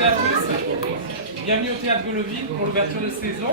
et à tous, bienvenue au Théâtre Golovine pour l'ouverture de saison.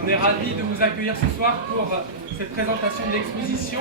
On est ravis de vous accueillir ce soir pour cette présentation de l'exposition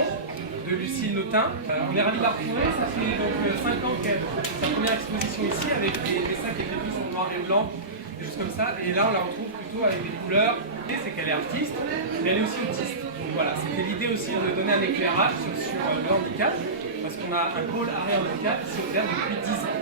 de Lucille Notin. On est ravis de la retrouver, ça fait donc 5 ans qu'elle fait sa première exposition ici avec des dessins qui étaient plus en noir et blanc, des choses comme ça. Et là on la retrouve plutôt avec des couleurs. C'est qu'elle est artiste, mais elle est aussi autiste. Donc voilà, c'était l'idée aussi de donner un éclairage sur le handicap, parce qu'on a un pôle arrêt handicap qui s'est ouvert depuis 10 ans.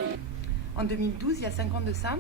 En 2012, il y a 5 ans de ça,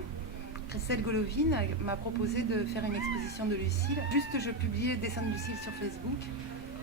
Christelle Golovine m'a proposé de faire une exposition de Lucille. Juste, je publiais les dessins de Lucille sur Facebook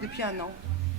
depuis 1 an.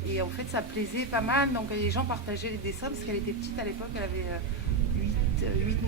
Et en fait, ça plaisait pas mal. Donc les gens partageaient les dessins parce qu'elle était petite à l'époque. Elle avait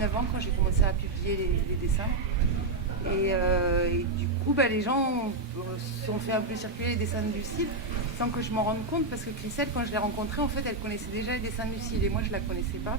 8-9 ans quand j'ai commencé à publier les dessins. Et du coup, les gens ont fait un peu circuler les dessins de Lucille sans que je m'en rende compte, parce que Christelle, quand je l'ai rencontrée, en fait, elle connaissait déjà les dessins de Lucille et moi, je ne la connaissais pas.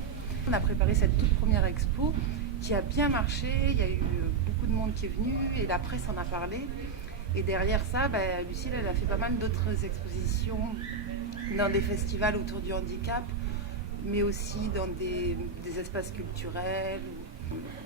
On a préparé cette toute première expo qui a bien marché. Il y a eu beaucoup de monde qui est venu et la presse en a parlé. Et derrière ça, Lucille, elle a fait pas mal d'autres expositions dans des festivals autour du handicap, mais aussi dans des espaces culturels.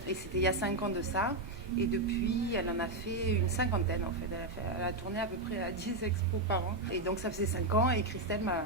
Et c'était il y a 5 ans de ça. Et depuis, elle en a fait une 50aine en fait. Elle a tourné à peu près à 10 expos par an. Et donc ça faisait 5 ans et Christelle m'a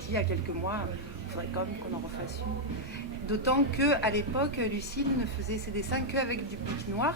dit il y a quelques mois, il faudrait quand même qu'on en refasse une. D'autant qu'à l'époque, Lucille ne faisait ses dessins qu'avec du bic noir.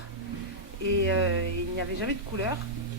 Et il n'y avait jamais de couleur.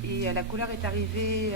Et la couleur est arrivée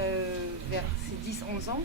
vers ses 10-11 ans.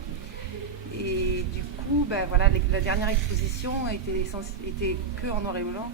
Et du coup, la dernière exposition était que en noir et blanc.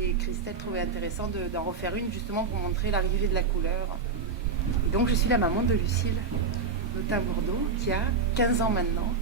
Et Christelle trouvait intéressant d'en refaire une justement pour montrer l'arrivée de la couleur. Et donc je suis la maman de Lucille Notin Bourdeau, qui a 15 ans maintenant,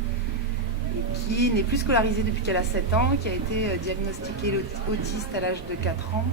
et qui n'est plus scolarisée depuis qu'elle a 7 ans, qui a été diagnostiquée autiste à l'âge de 4 ans,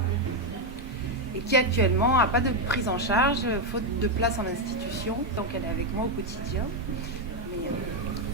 et qui actuellement n'a pas de prise en charge, faute de place en institution. Donc elle est avec moi au quotidien. Mais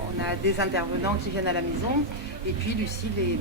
on a des intervenants qui viennent à la maison, et puis Lucille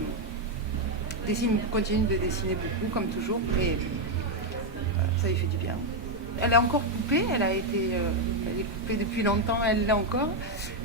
continue de dessiner beaucoup, comme toujours, mais ça lui fait du bien. Elle est encore poupée, elle est poupée depuis longtemps, elle l'est encore.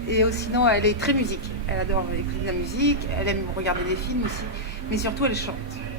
Et sinon, elle est très musique. Elle adore écouter de la musique, elle aime regarder des films aussi, mais surtout elle chante.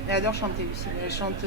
Elle adore chanter aussi. Elle chante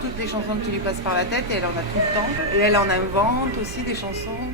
toutes les chansons qui lui passent par la tête et elle en a tout le temps. Et elle en invente aussi des chansons.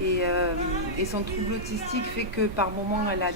Et son trouble autistique fait que par moments, elle a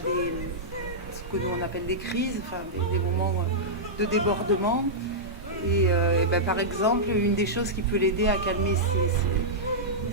ce que nous on appelle des crises, des moments de débordement. Et par exemple, une des choses qui peut l'aider à calmer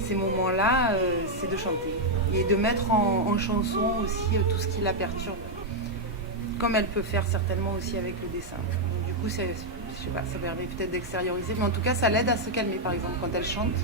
ces moments-là, c'est de chanter. Et de mettre en chanson aussi tout ce qui la perturbe. Comme elle peut faire certainement aussi avec le dessin. Donc, du coup, je sais pas, ça permet peut-être d'extérioriser, mais en tout cas, ça l'aide à se calmer, par exemple, quand elle chante.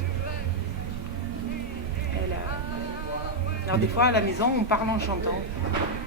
Alors des fois, à la maison, on parle en chantant.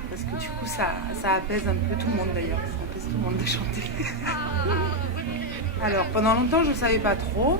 Parce que du coup, ça apaise un peu tout le monde d'ailleurs. Ça apaise tout le monde de chanter. Alors, pendant longtemps, je ne savais pas trop.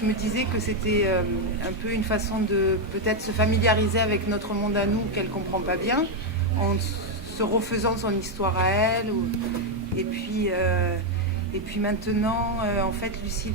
Je me disais que c'était un peu une façon de peut-être se familiariser avec notre monde à nous qu'elle ne comprend pas bien, en se refaisant son histoire à elle. Et puis maintenant, en fait, Lucille,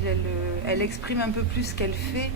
elle exprime un peu plus ce qu'elle fait.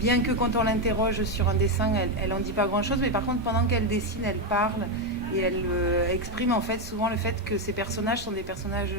Bien que quand on l'interroge sur un dessin, elle n'en dit pas grand-chose. Mais par contre, pendant qu'elle dessine, elle parle. Et elle exprime en fait souvent le fait que ces personnages sont des personnages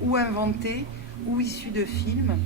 ou inventés ou issus de films,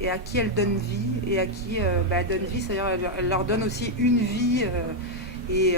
et à qui elle donne vie, et à qui elle donne vie, c'est-à-dire elle leur donne aussi une vie, et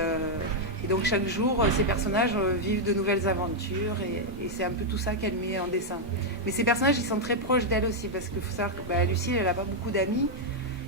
donc chaque jour ces personnages vivent de nouvelles aventures, et c'est un peu tout ça qu'elle met en dessin. Mais ces personnages, ils sont très proches d'elle aussi, parce qu'il faut savoir que Lucille, elle n'a pas beaucoup d'amis,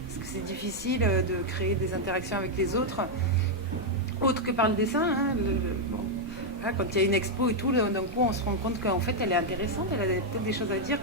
parce que c'est difficile de créer des interactions avec les autres que par le dessin. Quand il y a une expo et tout, d'un coup on se rend compte qu'en fait elle est intéressante, elle a peut-être des choses à dire.